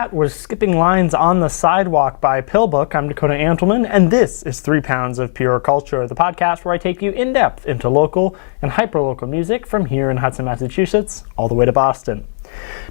That was Skipping Lines on the Sidewalk by Pillbook. I'm Dakota Antelman, and this is 3 Pounds of Pure Culture, the podcast where I take you in-depth into local and hyper-local music from here in Hudson, Massachusetts, all the way to Boston.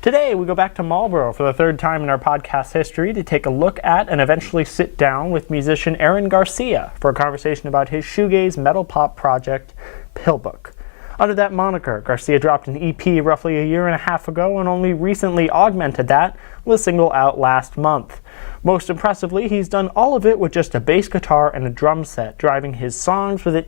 Today, we go back to Marlborough for the third time in our podcast history to take a look at and eventually sit down with musician Aaron Garcia for a conversation about his shoegaze metal pop project, Pillbook. Under that moniker, Garcia dropped an EP roughly a year and a half ago and only recently augmented that with a single out last month. Most impressively, he's done all of it with just a bass guitar and a drum set, driving his songs with an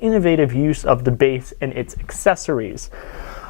innovative use of the bass and its accessories.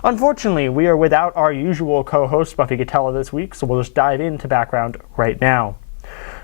Unfortunately, we are without our usual co-host Buffy Gatella this week, so we'll just dive into background right now.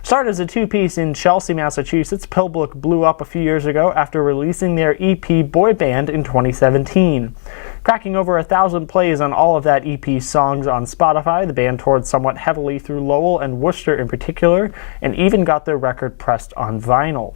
Started as a two-piece in Chelsea, Massachusetts, Pillbook blew up a few years ago after releasing their EP Boy Band in 2017. Cracking over 1,000 plays on all of that EP's songs on Spotify, the band toured somewhat heavily through Lowell and Worcester in particular, and even got their record pressed on vinyl.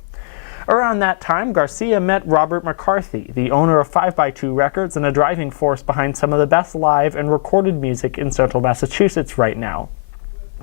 Around that time, Garcia met Robert McCarthy, the owner of 5x2 Records and a driving force behind some of the best live and recorded music in central Massachusetts right now.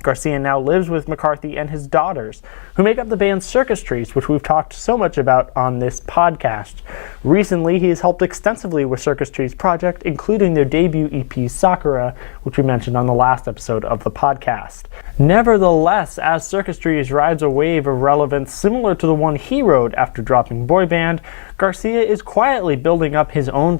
Garcia now lives with McCarthy and his daughters, who make up the band Circus Trees, which we've talked so much about on this podcast. Recently, he has helped extensively with Circus Trees' project, including their debut EP Sakura, which we mentioned on the last episode of the podcast. Nevertheless, as Circus Trees rides a wave of relevance similar to the one he rode after dropping Boy Band, Garcia is quietly building up his own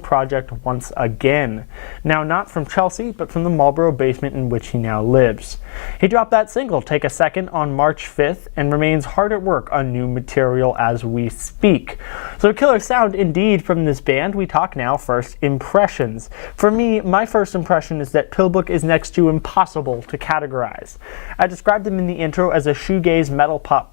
project once again. Now not from Chelsea, but from the Marlborough basement in which he now lives. He dropped that single, Take a Second, on March 5th, and remains hard at work on new material as we speak. So killer sound indeed from this band. We talk now first impressions. For me, my first impression is that Pillbook is next to impossible to categorize. I described them in the intro as a shoegaze metal pop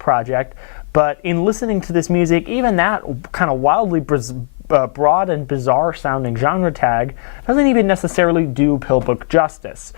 project, but in listening to this music, even that kind of wildly broad and bizarre sounding genre tag doesn't even necessarily do Pillbook justice.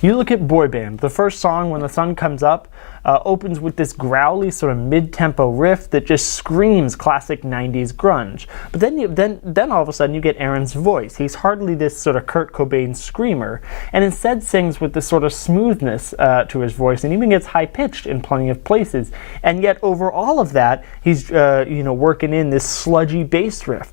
You look at Boy Band, the first song, When the Sun Comes Up, opens with this growly sort of mid-tempo riff that just screams classic 90s grunge. But then all of a sudden you get Aaron's voice. He's hardly this sort of Kurt Cobain screamer, and instead sings with this sort of smoothness to his voice, and even gets high-pitched in plenty of places. And yet over all of that, he's working in this sludgy bass riff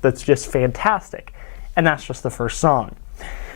that's just fantastic. And that's just the first song.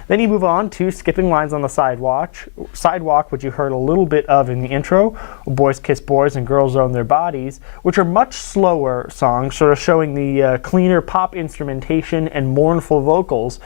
Then you move on to Skipping Lines on the Sidewalk, which you heard a little bit of in the intro, Boys Kiss Boys and Girls Own Their Bodies, which are much slower songs, sort of showing the cleaner pop instrumentation and mournful vocals,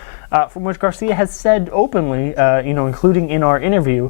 from which Garcia has said openly, including in our interview,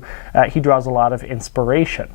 he draws a lot of inspiration.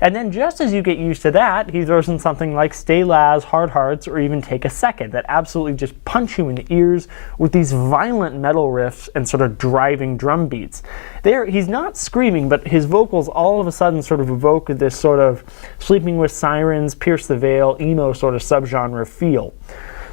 And then just as you get used to that, he throws in something like Stay Laz, Hard Hearts, or even Take a Second that absolutely just punch you in the ears with these violent metal riffs and sort of driving drum beats. He's not screaming, but his vocals all of a sudden sort of evoke this sort of Sleeping with Sirens, Pierce the Veil, emo sort of subgenre feel.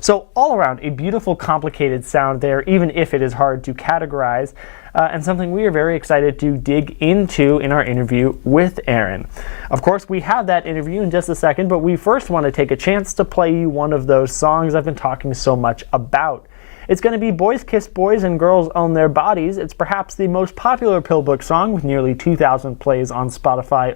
So all around, a beautiful, complicated sound there, even if it is hard to categorize, and something we are very excited to dig into in our interview with Aaron. Of course, we have that interview in just a second, but we first want to take a chance to play you one of those songs I've been talking so much about. It's going to be Boys Kiss Boys and Girls Own Their Bodies. It's perhaps the most popular Pillbook song with nearly 2,000 plays on Spotify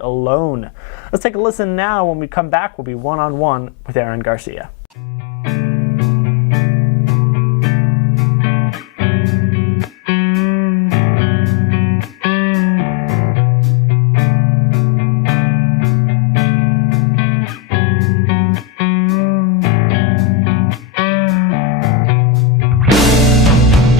alone. Let's take a listen now. When we come back, we'll be one-on-one with Aaron Garcia.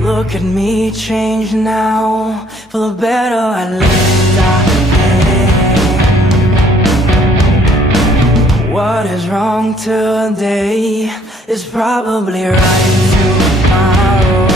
Look at me change now, for the better at least I can. What is wrong today is probably right tomorrow.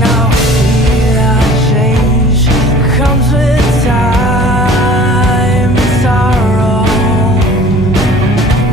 Now see that change comes with time and sorrow,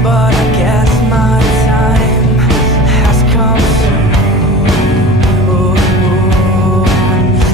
but I guess my time has come soon.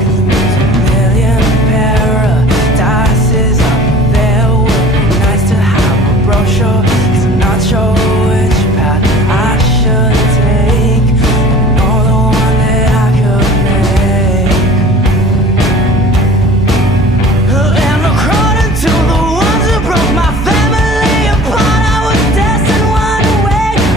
'Cause there's a million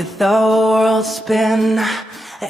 could the world spin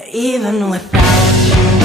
even without you?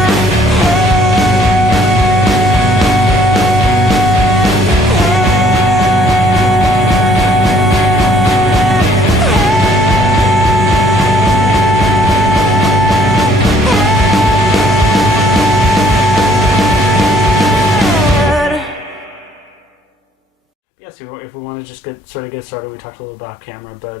If we want to just get started, we talked a little about camera, but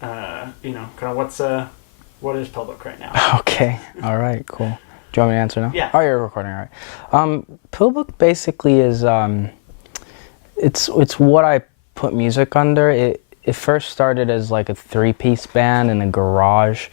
kind of what is Pillbook right now? Okay, all right, cool. Do you want me to answer now? Yeah. Oh, you're recording, all right. Pillbook basically is it's what I put music under. It first started as like a 3-piece band in a garage,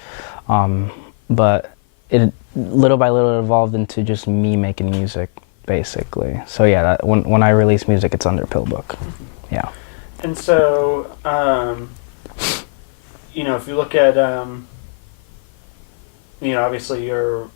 but it little by little evolved into just me making music, basically. So yeah, when I release music, it's under Pillbook. Yeah. And so, if you look at, obviously you're,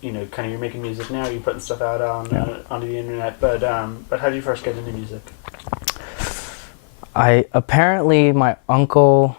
you're making music now. You're putting stuff out onto the internet. But how did you first get into music? My uncle.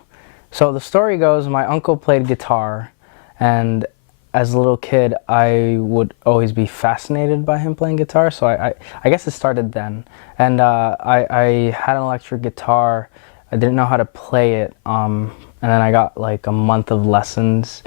So the story goes, my uncle played guitar, and as a little kid, I would always be fascinated by him playing guitar, so I guess it started then. And I had an electric guitar. I didn't know how to play it, and then I got like a month of lessons,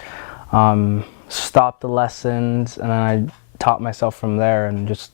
stopped the lessons, and then I taught myself from there, and just,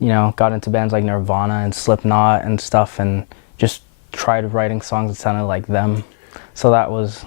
got into bands like Nirvana and Slipknot and stuff, and just tried writing songs that sounded like them. So that was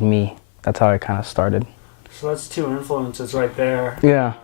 me. That's how I kind of started. So that's 2 influences right there. Yeah.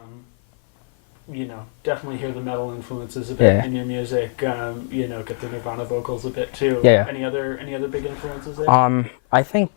Definitely hear the metal influences a bit in your music. Get the Nirvana vocals a bit too. Yeah. Any other big influences there? I think,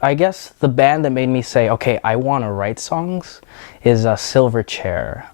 I guess the band that made me say, okay, I want to write songs is Silverchair.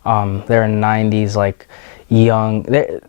They're 90s, like, young. In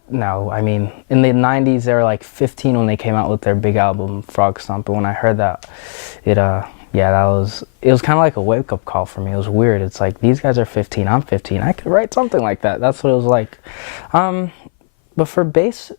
the 90s, they were like 15 when they came out with their big album, Frog Stomp. But when I heard that, it was kind of like a wake-up call for me. It was weird. It's like, these guys are 15, I'm 15. I could write something like that. That's what it was like. But for bass,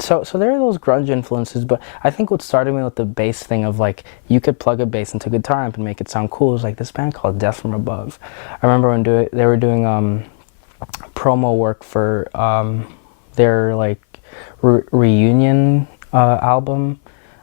so there are those grunge influences, but I think what started me with the bass thing of like, you could plug a bass into a guitar amp and make it sound cool. It was like this band called Death From Above. I remember when they were doing promo work for their like reunion album.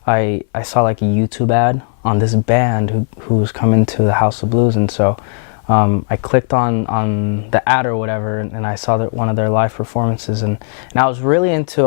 I saw like a YouTube ad on this band who was coming to the House of Blues, and so I clicked on the ad or whatever, and I saw one of their live performances, and I was really into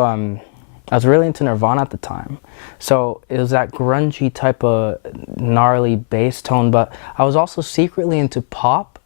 Nirvana at the time. So it was that grungy type of gnarly bass tone, but I was also secretly into pop.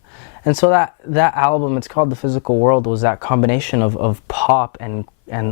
And so that album, it's called The Physical World, was that combination of pop and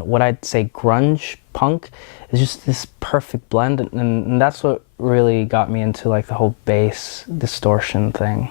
what I'd say grunge punk. Is just this perfect blend, and that's what really got me into like the whole bass distortion thing.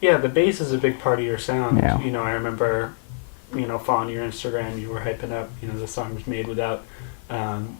Yeah, the bass is a big part of your sound. Yeah. I remember, following your Instagram, you were hyping up, the song was made without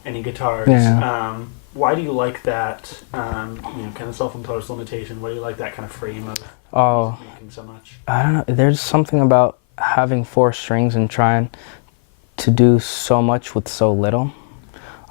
any guitars. Yeah. Why do you like that, kind of self-imposed limitation? Why do you like that kind of frame of making so much? I don't know. There's something about having 4 strings and trying to do so much with so little.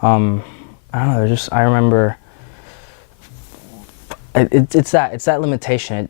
I don't know. I remember. It's that limitation.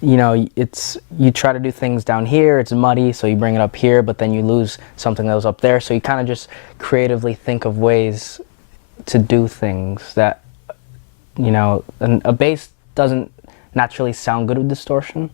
You try to do things down here, it's muddy, so you bring it up here, but then you lose something that was up there. So you kind of just creatively think of ways to do things that, and a bass doesn't naturally sound good with distortion.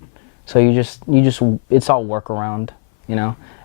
So it's all workaround,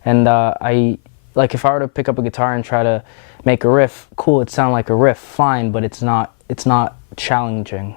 And if I were to pick up a guitar and try to make a riff, cool, it sounds like a riff, fine, but it's not challenging,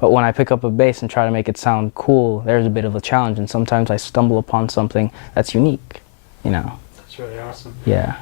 But when I pick up a bass and try to make it sound cool, there's a bit of a challenge, and sometimes I stumble upon something that's unique, That's really awesome. Yeah.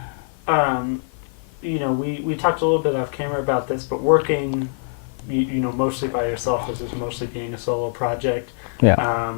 We talked a little bit off camera about this, but working, mostly by yourself, this is mostly being a solo project. Yeah.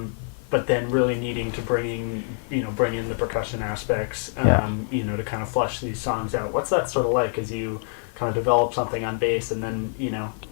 But then really needing to bring in the percussion aspects, to kind of flesh these songs out. What's that sort of like as you kind of develop something on bass and then,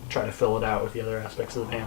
try to fill it out with the other aspects of the band?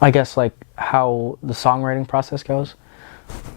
I guess like how the songwriting process goes.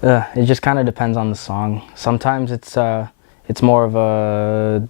It just kind of depends on the song. Sometimes it's more of a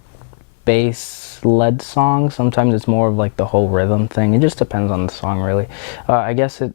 bass-led song. Sometimes it's more of like the whole rhythm thing. It just depends on the song, really. I guess it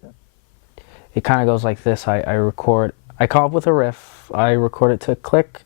kind of goes like this. I come up with a riff, I record it to a click,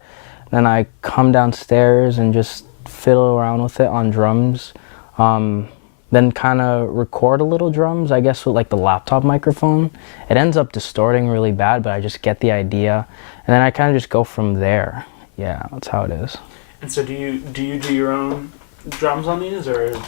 then I come downstairs and just fiddle around with it on drums, then kind of record a little drums, I guess, with like the laptop microphone. It ends up distorting really bad, but I just get the idea, and then I kind of just go from there. Yeah, that's how it is. And so do you do your own drums on these, or do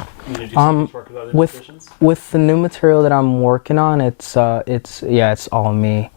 you do some work with other musicians? With the new material that I'm working on, it's all me.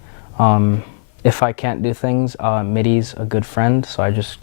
If I can't do things, MIDI's a good friend, so I just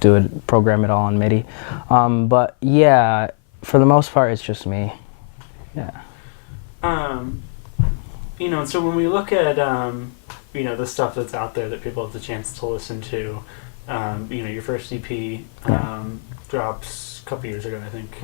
do it, program it all on MIDI. But yeah, for the most part, it's just me. Yeah. So when we look at the stuff that's out there that people have the chance to listen to, your first EP drops a couple years ago, I think.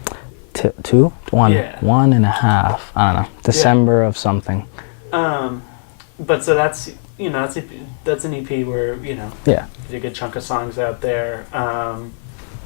Two? One. Yeah. 1.5. I don't know. December of something. But so that's that's an EP where there's a good chunk of songs out there, and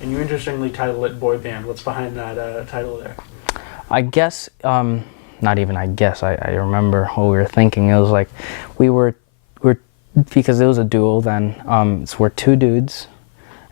you interestingly title it Boy Band. What's behind that title there? I guess not even I guess. I remember what we were thinking. It was like we're because it was a duo then. We're 2 dudes,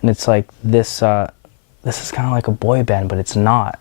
and it's like this is kind of like a boy band, but it's not.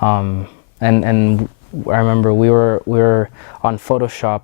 And I remember we were on Photoshop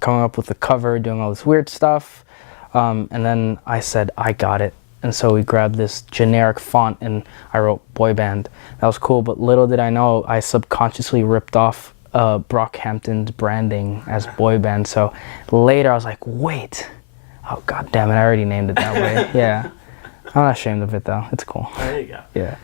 coming up with the cover, doing all this weird stuff, and then I said, I got it. And so we grabbed this generic font and I wrote boy band. That was cool, but little did I know I subconsciously ripped off Brockhampton's branding as boy band. So later I was like, wait, oh god damn it, I already named it that way. Yeah, I'm not ashamed of it though. It's cool. There you go. Yeah.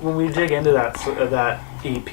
When we dig into that EP,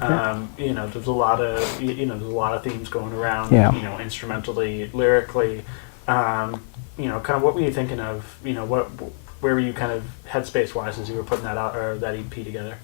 there's a lot of themes going around. Yeah. Instrumentally, lyrically. Kind of what were you thinking of? Where were you kind of headspace wise as you were putting that out or that EP together?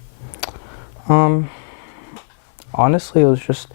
Honestly, it was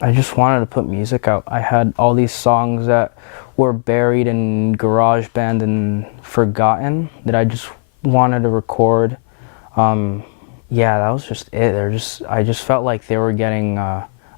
I just wanted to put music out. I had all these songs that were buried in GarageBand and forgotten that I just wanted to record. Yeah, that was just it. I just felt like they were getting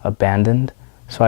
abandoned. So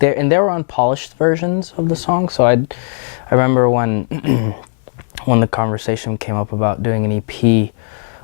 they were unpolished versions of the song. So I remember when when the conversation came up about doing an EP,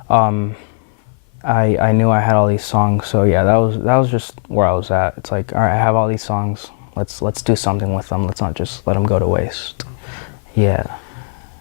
I knew I had all these songs. So yeah, that was just where I was at. It's like, all right, I have all these songs. Let's do something with them. Let's not just let them go to waste. Yeah.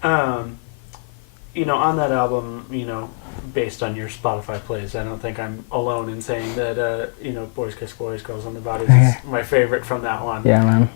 On that album, based on your Spotify plays, I don't think I'm alone in saying that, Boys Kiss Boys, Girls on the Bodies is my favorite from that one. Yeah, man.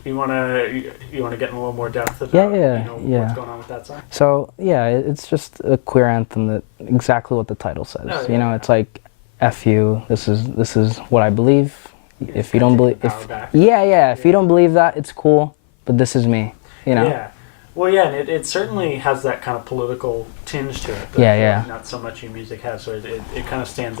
You wanna get in a little more depth about what's going on with that song? So yeah, it's just a queer anthem that exactly what the title says. Oh, yeah. It's like F you. This is what I believe. if you don't believe, if you don't believe that, it's cool, but this is me, you know? Yeah. Well, yeah, and it certainly has that kind of political tinge to it. That Yeah. Not so much your music has, so it kind of stands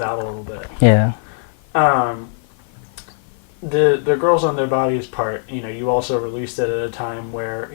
out a little bit. Yeah. The Girls on Their Bodies part, you also released it at a time where,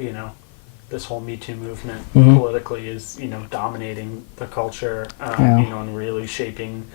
this whole Me Too movement politically is, dominating the culture, and really shaping,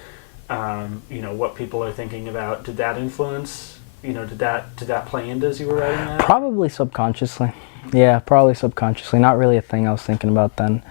what people are thinking about. Did that influence, did that play into as you were writing that? Probably subconsciously. Yeah, probably subconsciously. Not really a thing I was thinking about then.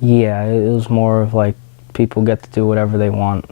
Yeah, it was more of like people get to do whatever they want,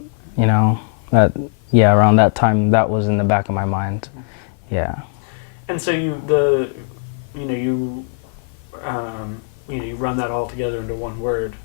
around that time that was in the back of my mind. Yeah. And so you run that all together into one word.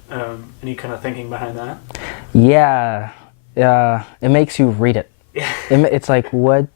Any kind of thinking behind that? Yeah. It makes you read it. It's like, what?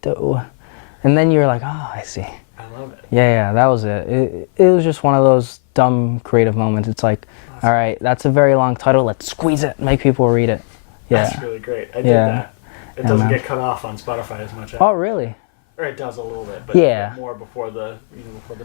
And then you're like, oh, I see. I love it. Yeah, that was it. It was just one of those dumb creative moments. It's like, all right, that's a very long title. Let's squeeze it, make people read it. Yeah. That's really great. I did that. It doesn't get cut off on Spotify as much. Oh, really? Or it does a little bit, but more before the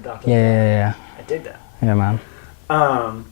dot. Yeah. I dig that. Yeah, man. And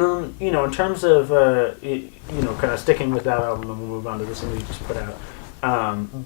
then, in terms of, kind of sticking with that album, and we'll move on to this one you just put out.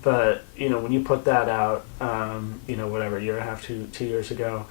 But, when you put that out, whatever, year and a half, 2 years ago,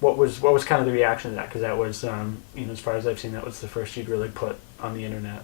what was kind of the reaction to that? Because that was, as far as I've seen, that was the first you'd really put on the internet.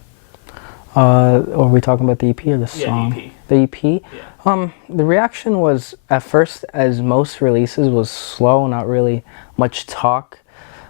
Are we talking about the EP or the song? Yeah, the EP. The EP? Yeah. The reaction was, at first, as most releases, was slow, not really much talk.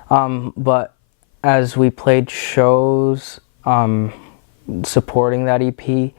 But as we played shows supporting that EP,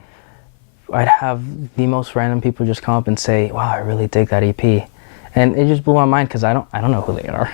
I'd have the most random people just come up and say, wow, I really dig that EP. And it just blew my mind because I don't know who they are,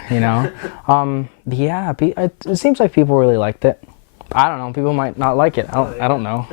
it seems like people really liked it. I don't know, people might not like it. I don't know,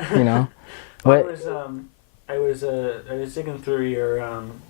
But I was digging through your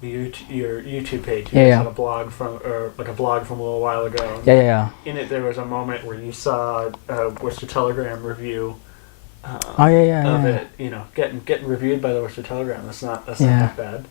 YouTube page. You had a blog from a little while ago. Yeah. In it, there was a moment where you saw a Worcester Telegram review. Of it, getting reviewed by the Worcester Telegram. That's not that bad.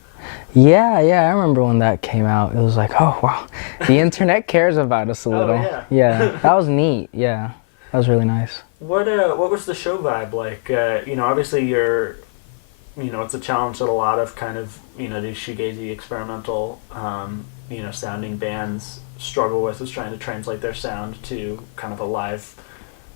Yeah, I remember when that came out. It was like, oh wow, the internet cares about us a little. Yeah, that was neat. Yeah, that was really nice. What was the show vibe like? Obviously you're, it's a challenge that a lot of kind of, these shoegazy experimental, sounding bands struggle with, is trying to translate their sound to kind of a live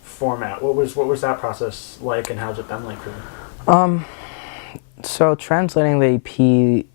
format. What was that process like, and how's it been like for you? So translating the EP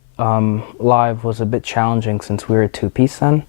live was a bit challenging since we were a two-piece then.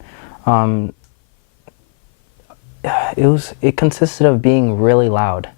It consisted of being really loud.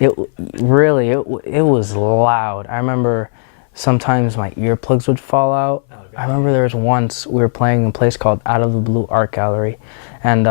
It was loud. I remember sometimes my earplugs would fall out. Oh, I remember there was once we were playing in a place called Out of the Blue Art Gallery, and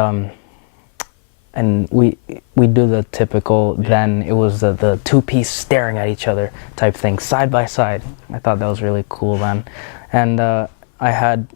we do the typical, then it was the two-piece staring at each other type thing, side by side. I thought that was really cool then. And I had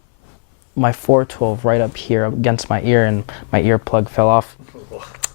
my 412 right up here against my ear, and my earplug fell off.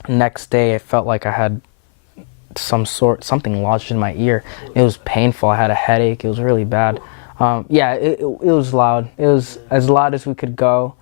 Next day, I felt like I had something lodged in my ear. It was painful. I had a headache. It was really bad. It was loud. It was as loud as we could go.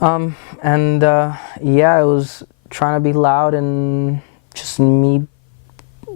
It was trying to be loud and just me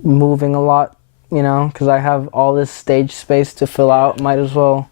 moving a lot, because I have all this stage space to fill out. Might as well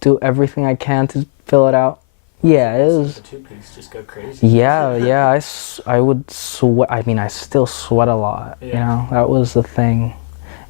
do everything I can to fill it out. Yeah, it was. The two-piece just go crazy. Yeah. I would sweat. I mean, I still sweat a lot. Yeah. That was the thing.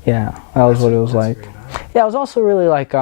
Yeah, that was what it was like. Yeah, it was also really like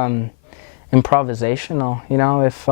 improvisational. If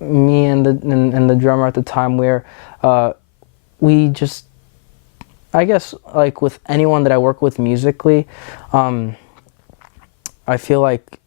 me and the drummer at the time, we just, I guess, like with anyone that I work with musically, I feel like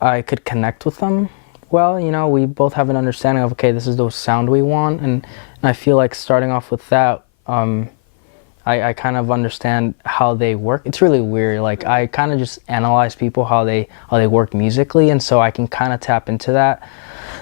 I could connect with them well. We both have an understanding of, okay, this is the sound we want, and I feel like starting off with that, I kind of understand how they work. It's really weird. Like, I kind of just analyze people, how they work musically, and so I can kind of tap into that.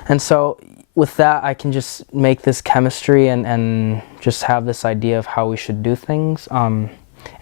And so with that, I can just make this chemistry and just have this idea of how we should do things.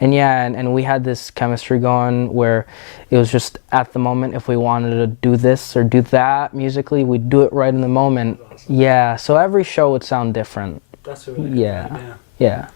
and we had this chemistry going where it was just at the moment, if we wanted to do this or do that musically, we'd do it right in the moment. Awesome. Yeah, so every show would sound different. That's really Yeah. Good. Yeah.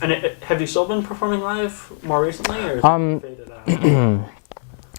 And have you still been performing live more recently, or is it faded out?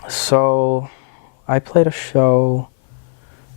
So I played a show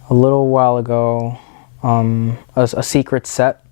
a little while ago, a secret set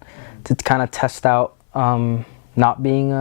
to kind of test out not being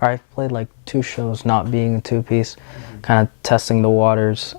I played like 2 shows not being a 2-piece, kind of testing the waters.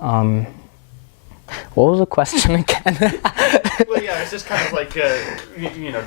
What was the question again? Well, yeah, it's just kind of like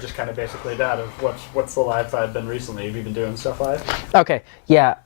just kind of basically that of what's the live vibe been recently. Have you been doing stuff live? Okay, yeah.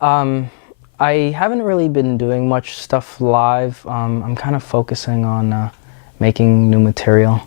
I haven't really been doing much stuff live. I'm kind of focusing on making new material.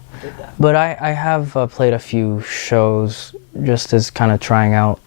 But I have played a few shows just as kind of trying out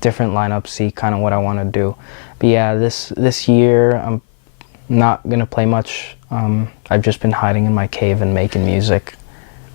different lineups, see kind of what I want to do. But yeah, this year I'm not gonna play much. I've just been hiding in my cave and making music.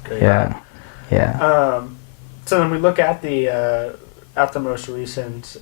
Okay, Yeah. So then we look at the most recent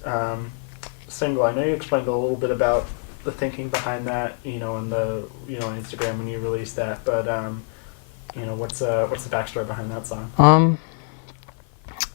single. I know you explained a little bit about the thinking behind that, in the on Instagram when you released that, but what's the backstory behind that song?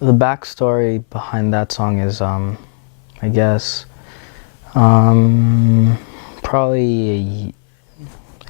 The backstory behind that song is I guess probably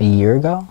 a year ago.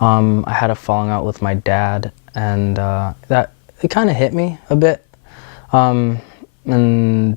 I had a falling out with my dad, and that it kind of hit me a bit. And I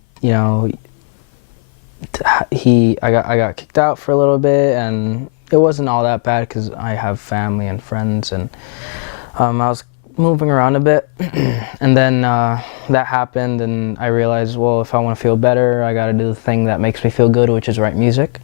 got kicked out for a little bit, and it wasn't all that bad because I have family and friends, and I was moving around a bit. And then that happened, and I realized, well, if I want to feel better, I got to do the thing that makes me feel good, which is write music.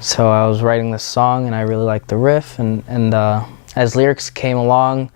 So I was writing this song, and I really liked the riff, and as lyrics came along,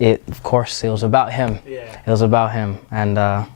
of course it was about him. Yeah. It was about him, and I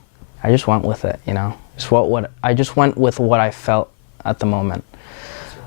just went with it, I just went with what I felt at the moment.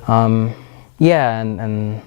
Yeah, and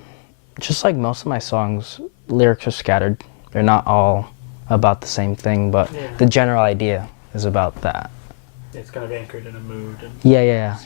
just like most of my songs, lyrics are scattered. They're not all about the same thing, but the general idea is about that. It's kind of anchored in a mood. And Yeah.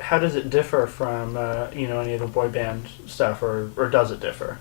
How does it differ from any of the boy band stuff, or does it differ?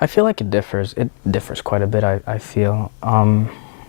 I feel like it differs. It differs quite a bit, I feel.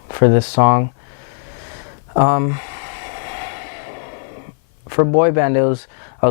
For this song, for boy band, I was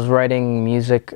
writing music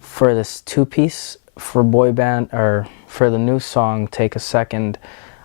for this 2-piece. For boy band, or for the new song, Take a Second,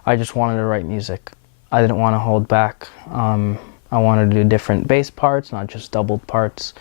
I just wanted to write music. I didn't want to hold back. I wanted to do different bass parts, not just doubled parts,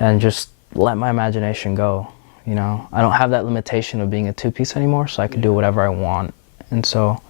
and just let my imagination go. I don't have that limitation of being a 2-piece anymore, so I could do whatever I want. And so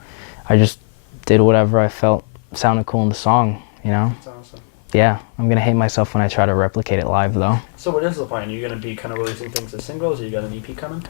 I just did whatever I felt sounded cool in the song, That's awesome. Yeah, I'm going to hate myself when I try to replicate it live, though. So what is the plan? Are you going to be kind of releasing things as singles, or you got an EP coming?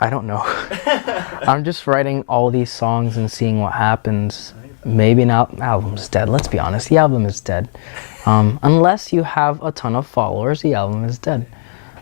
I don't know. I'm just writing all these songs and seeing what happens. Maybe an album's dead. Let's be honest, the album is dead. Unless you have a ton of followers, the album is dead.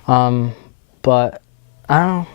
But I don't know.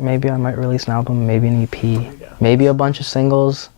Maybe I might release an album. Maybe an EP. Maybe a bunch of singles.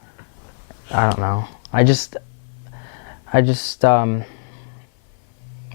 I don't know. I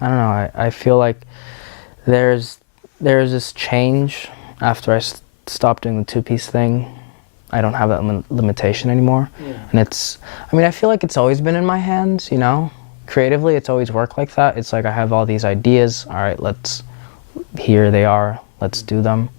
don't know. I feel like there's this change after I stopped doing the 2-piece thing. I don't have that limitation anymore. Yeah. And I feel like it's always been in my hands, Creatively, it's always worked like that. It's like I have all these ideas. All right, here they are. Let's do them.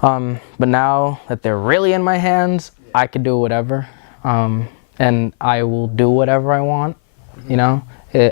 But now that they're really in my hands, I could do whatever. And I will do whatever I want,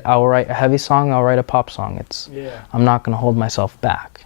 I'll write a heavy song, I'll write a pop song. I'm not going to hold myself back,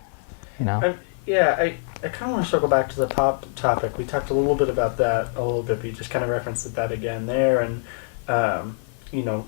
I kind of want to circle back to the pop topic. We talked a little bit about that a little bit, but you just kind of referenced that again there. And,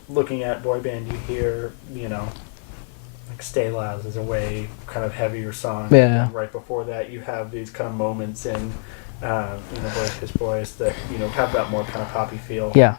looking at boy band, you hear, like Stay Loud is a way kind of heavier song. Yeah. And right before that, you have these kind of moments in, Boys Kiss Boys that, have that more kind of poppy feel. Yeah.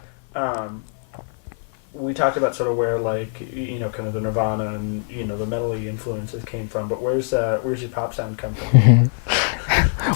We talked about sort of where, like, kind of the Nirvana and, the metal-y influences came from, but where's your pop sound come from?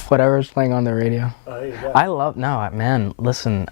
Whatever's playing on the radio. Oh, there you go. I love man. Listen,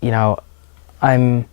you know, I'm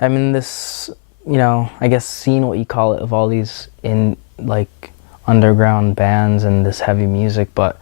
in this, you know, I guess scene, what you call it, of all these in like underground bands and this heavy music. But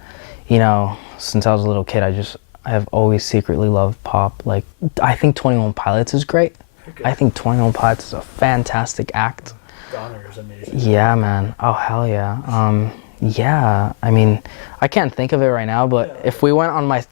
you know, since I was a little kid, I have always secretly loved pop. Like I think 21 Pilots is great. Okay. I think 21 Pilots is a fantastic act. Donner is amazing. Yeah, man. Oh hell yeah. Yeah. I mean, I can't think of it right now, but if we went on my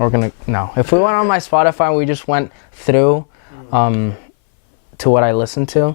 if we went on my Spotify and we just went through to what I listen to,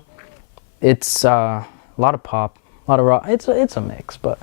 it's a lot of pop, a lot of rock. It's a mix, but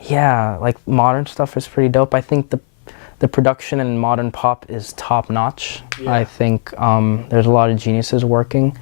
yeah, like modern stuff is pretty dope. I think the production in modern pop is top notch. Yeah. I think there's a lot of geniuses working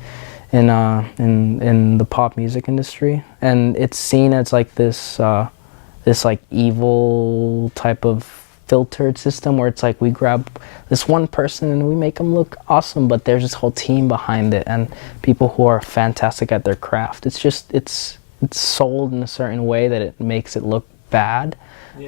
in the pop music industry, and it's seen as like this like evil type of filtered system where it's like we grab this one person and we make them look awesome, but there's this whole team behind it and people who are fantastic at their craft. It's just it's sold in a certain way that it makes it look bad,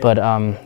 but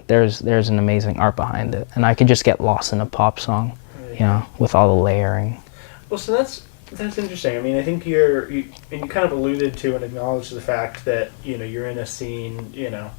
there's an amazing art behind it, and I could just get lost in a pop song, you know, with all the layering. Well, so that's interesting. I mean, I think you kind of alluded to and acknowledged the fact that, you know, you're in a scene, you know,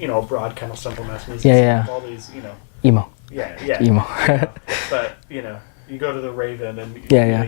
a broad kind of simple mass music scene with all these, you know, emo. Yeah. Emo. You know, but, you know, you go to the Raven and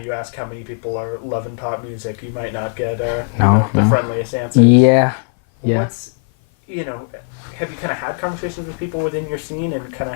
you ask how many people are loving pop music, you might not get the friendliest answers. Yeah. What's, you know, have you kind of had conversations with people within your scene, and kind of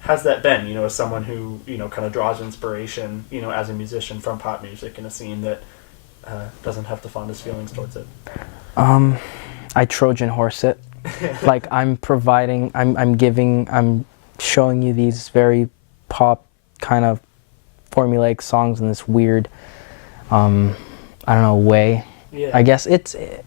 how's that been, you know, as someone who, you know, kind of draws inspiration, you know, as a musician from pop music in a scene that doesn't have the fondest feelings towards it? I Trojan horse it. Like I'm showing you these very pop kind of formulaic songs in this weird, I don't know, way. Yeah. I guess I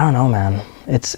don't know, man. It's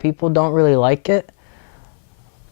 people don't really like it,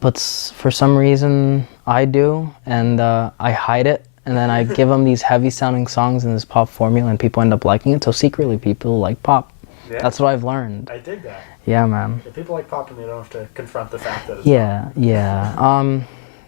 but for some reason I do, and I hide it, and then I give them these heavy sounding songs in this pop formula, and people end up liking it. So secretly people like pop. Yeah. That's what I've learned. I dig that. Yeah, man. Yeah, people like pop and they don't have to confront the fact that it's Yeah.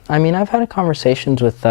I mean, I've had conversations with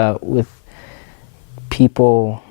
people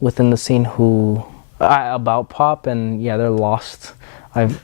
within the scene who about pop, and they're lost. I do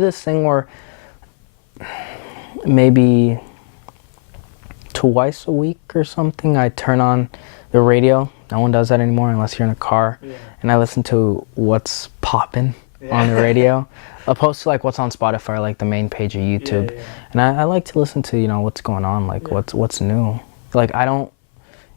this thing where maybe twice a week or something I turn on the radio. No one does that anymore unless you're in a car. Yeah. And I listen to what's poppin' on the radio, opposed to like what's on Spotify, like the main page of YouTube. Yeah. And I like to listen to, you know, what's going on, like what's new. Like I don't,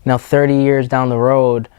you know, 30 years down the road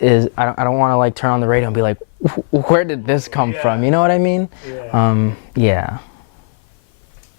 I don't want to like turn on the radio and be like, where did this come from? You know what I mean? Yeah.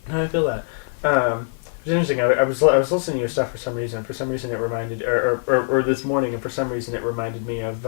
No, I feel that. It was interesting. I was listening to your stuff for some reason. For some reason, it reminded, or this morning, and for some reason, it reminded me of.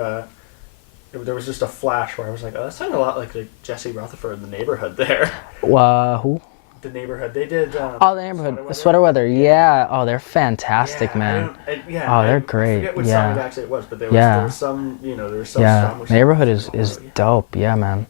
There was just a flash where I was like, "Oh, that sounded a lot like Jesse Rutherford in The Neighborhood." There. Who? The Neighborhood. They did. The Neighborhood. Sweater Weather. Yeah. Oh, they're fantastic, man. They're great. I forget which song actually it was, but there was some. You know, there was some. Yeah. Neighborhood is dope. Yeah, man.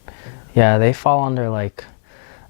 Yeah, they fall under like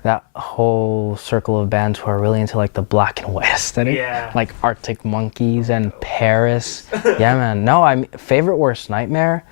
that whole circle of bands who are really into like the black and white aesthetic, like Arctic Monkeys and Paris. Yeah, man. No, favorite worst nightmare.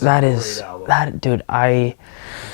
That is dude.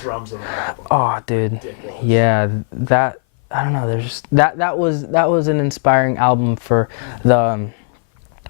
Drums on the album. Oh, dude. Ridiculous. Yeah, that I don't know. There's that was an inspiring album for the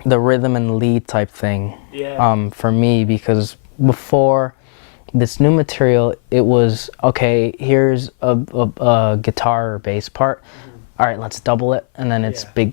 rhythm and lead type thing. Yeah. For me, because before this new material, it was okay. Here's a guitar or bass part. Mm-hmm. All right, let's double it, and then it's big,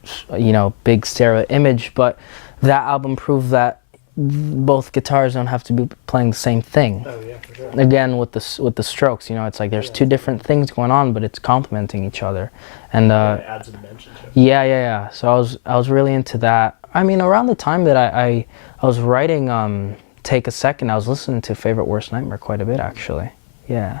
you know, big stereo image. But that album proved that both guitars don't have to be playing the same thing. Oh yeah, for sure. Again, with the strokes, you know, it's like there's two different things going on, but it's complementing each other, and it adds a dimension to it. Yeah. So I was really into that. I mean, around the time that I was writing Take a Second, I was listening to Favorite Worst Nightmare quite a bit, actually. Yeah.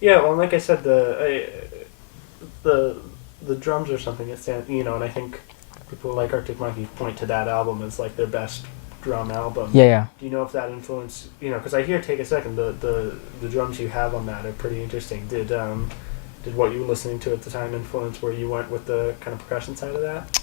Yeah, well, like I said, the drums are something that stands, you know, and I think people like Arctic Monkeys point to that album as like their best drum album. Yeah. Do you know if that influenced, because I hear Take a Second, the drums you have on that are pretty interesting. Did what you were listening to at the time influence where you went with the kind of percussion side of that?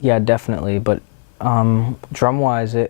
Yeah, definitely. But drum wise, I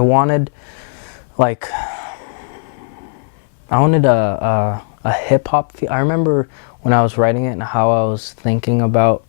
wanted a hip hop feel. I remember when I was writing it and how I was thinking about,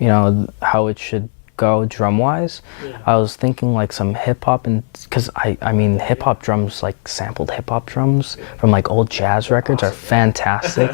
how it should go drum wise. Yeah. I was thinking like some hip hop, and because I mean hip hop drums, like sampled hip hop drums from like old jazz records, are fantastic.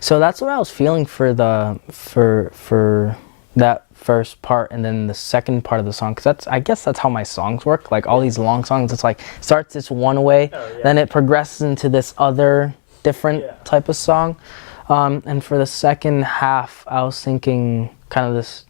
So that's what I was feeling for that first part, and then the second part of the song, because I guess that's how my songs work. Like all these long songs, it's like starts this one way, then it progresses into this other different type of song. And for the second half, I was thinking kind of this,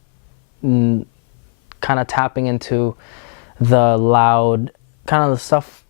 kind of tapping into the loud, kind of the stuff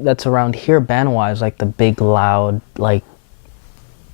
that's around here band-wise, like the big loud, like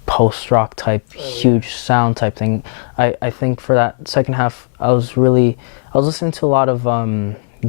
post-rock type, huge sound type thing. I think for that second half, I was listening to a lot of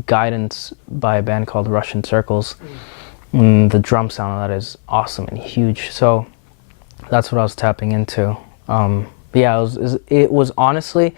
Guidance by a band called Russian Circles. The drum sound of that is awesome and huge. So that's what I was tapping into. It was honestly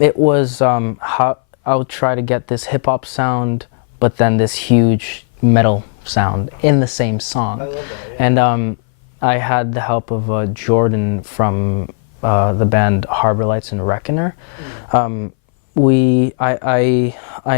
how I would try to get this hip hop sound, but then this huge metal sound in the same song. I love that, yeah. And I had the help of Jordan from the band Harbor Lights and Reckoner. I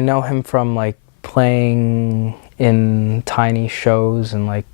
know him from like playing in tiny shows in like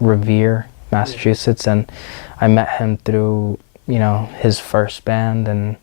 Revere, Massachusetts, and I met him through his first band, and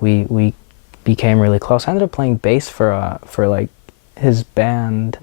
we became really close. I ended up playing bass for like his band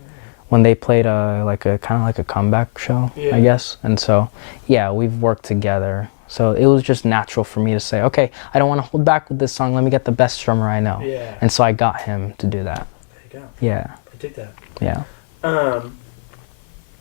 when they played like a kind of like a comeback show, I guess. And so we've worked together. So it was just natural for me to say, okay, I don't want to hold back with this song. Let me get the best drummer I know. Yeah. And so I got him to do that. There you go. Yeah. I dig that. Yeah.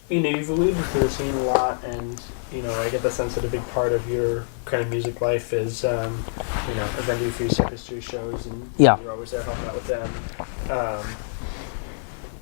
You've alluded to the scene a lot, and I get the sense that a big part of your kind of music life is, attending for your Circus 2 shows, and you're always there helping out with them.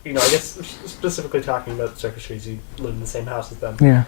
I guess specifically talking about the Circus Trees, you live in the same house as them. Yeah.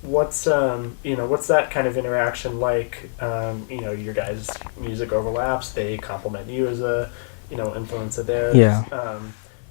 What's that kind of interaction like? Your guys' music overlaps. They complement you as a, influence of theirs. Yeah.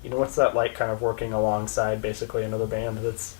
What's that like, kind of working alongside basically another band that's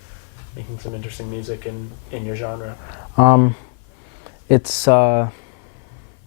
making some interesting music in your genre? It's kind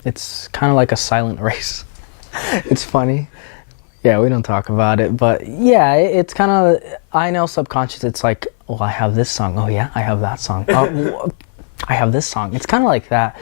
of like a silent race. It's funny. Yeah, we don't talk about it, but yeah, it's kind of, I know subconscious, it's like, I have this song. Oh yeah, I have that song. Oh, I have this song. It's kind of like that.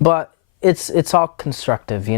But it's all constructive,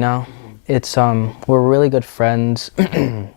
It's, we're really good friends. I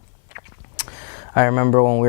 remember when we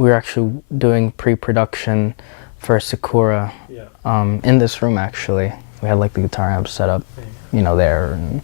were actually doing pre-production for Sakura, in this room actually. We had like the guitar amp set up, there, and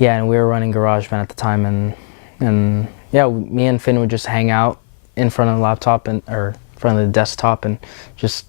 and we were running GarageBand at the time, and me and Finn would just hang out in front of the laptop or in front of the desktop and just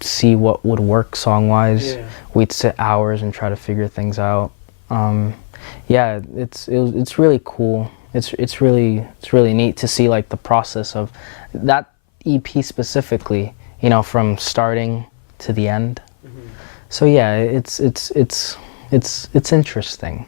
see what would work song-wise. We'd sit hours and try to figure things out. It's really cool. It's really neat to see like the process of that EP specifically, from starting to the end. So it's interesting.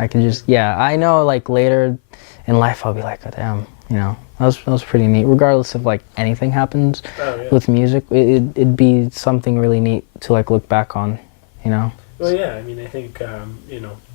I can just I know like later in life I'll be like, oh, damn, that was pretty neat. Regardless of like anything happens with music, it'd be something really neat to like look back on, Well, yeah, I mean, I think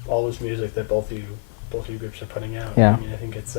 all this music that both of you groups are putting out. Yeah. I mean, I think it's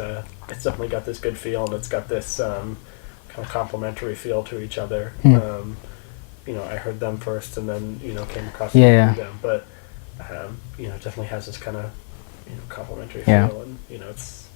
definitely got this good feel, and it's got this kind of complementary feel to each other. I heard them first, and then came across them, but it definitely has this kind of complementary feel, and it's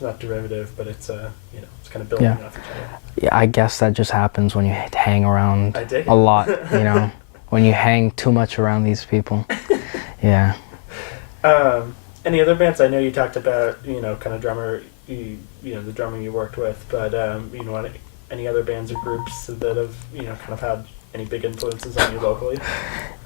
not derivative, but it's it's kind of building off each other. Yeah, I guess that just happens when you hang around a lot, when you hang too much around these people. Yeah. Any other bands? I know you talked about kind of drummer, the drummer you worked with, but any other bands or groups that have kind of had any big influences on you locally?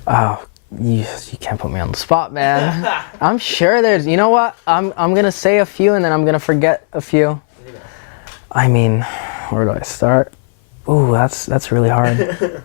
Oh you can't put me on the spot, man. I'm sure there's, you know what? I'm gonna say a few and then I'm gonna forget a few. I mean, where do I start? Ooh, that's really hard.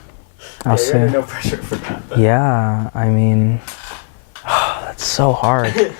I'll say. No pressure for that. But. Yeah, I mean, that's so hard.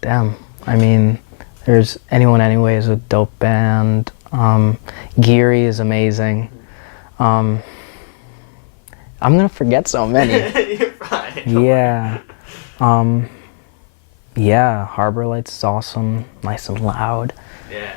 Damn. I mean, there's Anyone Anyway is a dope band. Geary is amazing. I'm gonna forget so many. You're fine. Yeah. Yeah, Harbor Lights is awesome. Nice and loud. Yeah.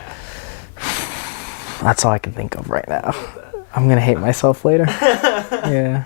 That's all I can think of right now. I'm gonna hate myself later. Yeah.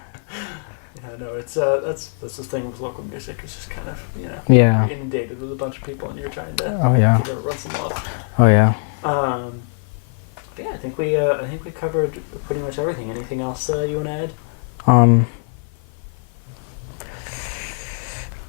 Yeah, no, it's that's the thing with local music. It's just kind of, you know, Yeah. you're inundated with a bunch of people and you're trying to Oh yeah. give everyone some love. Oh yeah. But yeah, I think we covered pretty much everything. Anything else you want to add?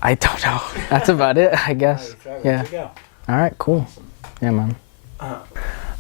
I don't know. That's about it, I guess. Yeah. All right, cool. Awesome. Yeah, man.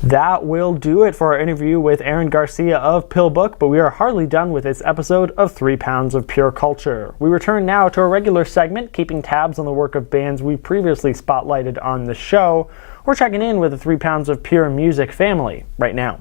That will do it for our interview with Aaron Garcia of Pillbook, but we are hardly done with this episode of 3 Pounds of Pure Culture. We return now to a regular segment, keeping tabs on the work of bands we previously spotlighted on the show. We're checking in with the 3 Pounds of Pure Music family right now.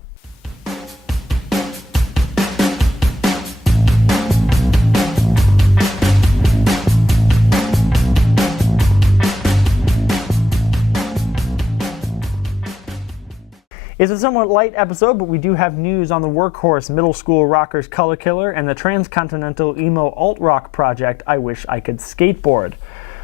It's a somewhat light episode, but we do have news on the workhorse middle school rockers Color Killer and the transcontinental emo alt-rock project I Wish I Could Skateboard.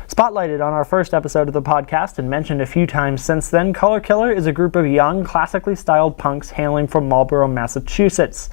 Spotlighted on our first episode of the podcast and mentioned a few times since then, Color Killer is a group of young, classically styled punks hailing from Marlborough, Massachusetts.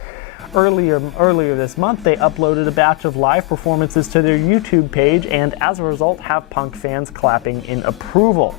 Earlier this month, they uploaded a batch of live performances to their YouTube page and, as a result, have punk fans clapping in approval.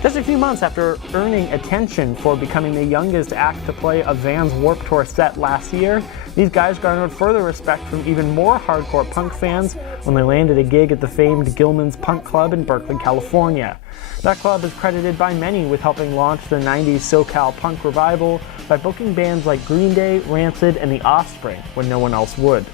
Just a few months after earning attention for becoming the youngest act to play a Vans Warped Tour set last year, these guys garnered further respect from even more hardcore punk fans when they landed a gig at the famed Gilman's Punk Club in Berkeley, California. That club is credited by many with helping launch the 90s SoCal punk revival by booking bands like Green Day, Rancid, and The Offspring when no one else would.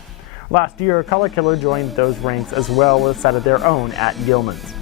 Last year, Color Killer joined those ranks as well with a set of their own at Gilman's.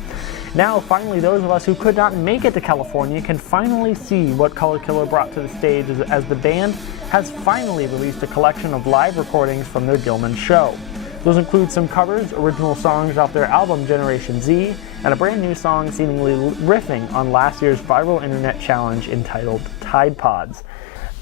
Now, finally, those of us who could not make it to California can finally see what Color Killer brought to the stage as the band has finally released a collection of live recordings from their Gilman show. Those include some covers, original songs off their album Generation Z, and a brand new song seemingly riffing on last year's viral internet challenge entitled Tide Pods.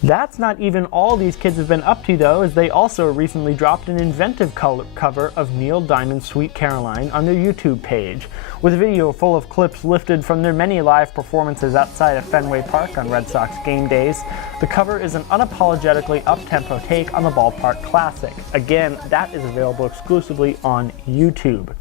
That's not even all these kids have been up to, though, as they also recently dropped an inventive cover of Neil Diamond's Sweet Caroline on their YouTube page. With a video full of clips lifted from their many live performances outside of Fenway Park on Red Sox game days, the cover is an unapologetically up-tempo take on the ballpark classic. Again, that is available exclusively on YouTube.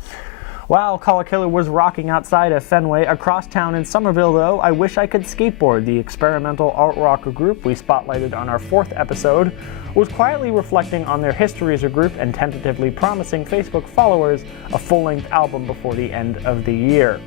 While Color Killer was rocking outside of Fenway, across town in Somerville, though, I Wish I Could Skateboard, the experimental art rock group we spotlighted on our 4th episode, was quietly reflecting on their history as a group and tentatively promising Facebook followers a full-length album before the end of the year.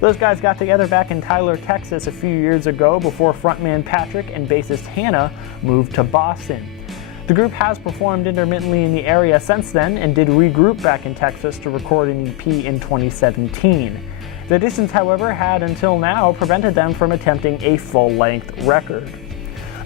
Those guys got together back in Tyler, Texas a few years ago before frontman Patrick and bassist Hannah moved to Boston. The group has performed intermittently in the area since then and did regroup back in Texas to record an EP in 2017. The distance, however, had until now prevented them from attempting a full-length record.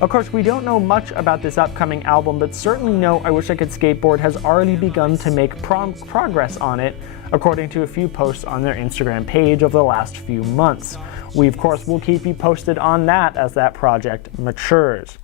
Of course, we don't know much about this upcoming album, but certainly know I Wish I Could Skateboard has already begun to make progress on it, according to a few posts on their Instagram page over the last few months. We, of course, will keep you posted on that as that project matures.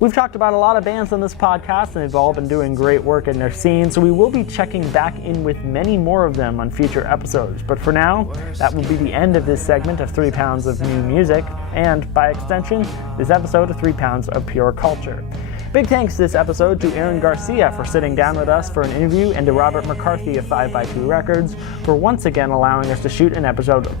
We've talked about a lot of bands on this podcast, and they've all been doing great work in their scene, so we will be checking back in with many more of them on future episodes. But for now, that will be the end of this segment of 3 Pounds of New Music, and by extension, this episode of 3 Pounds of Pure Culture. Big thanks this episode to Aaron Garcia for sitting down with us for an interview, and to Robert McCarthy of 5x2 Records for once again allowing us to shoot an episode of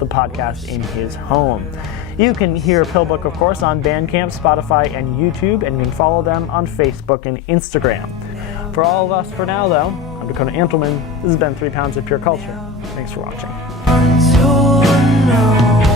the podcast in his home. You can hear Pillbook, of course, on Bandcamp, Spotify, and YouTube, and you can follow them on Facebook and Instagram. For all of us for now, though, I'm Dakota Antelman. This has been 3 Pounds of Pure Culture. Thanks for watching. Until now.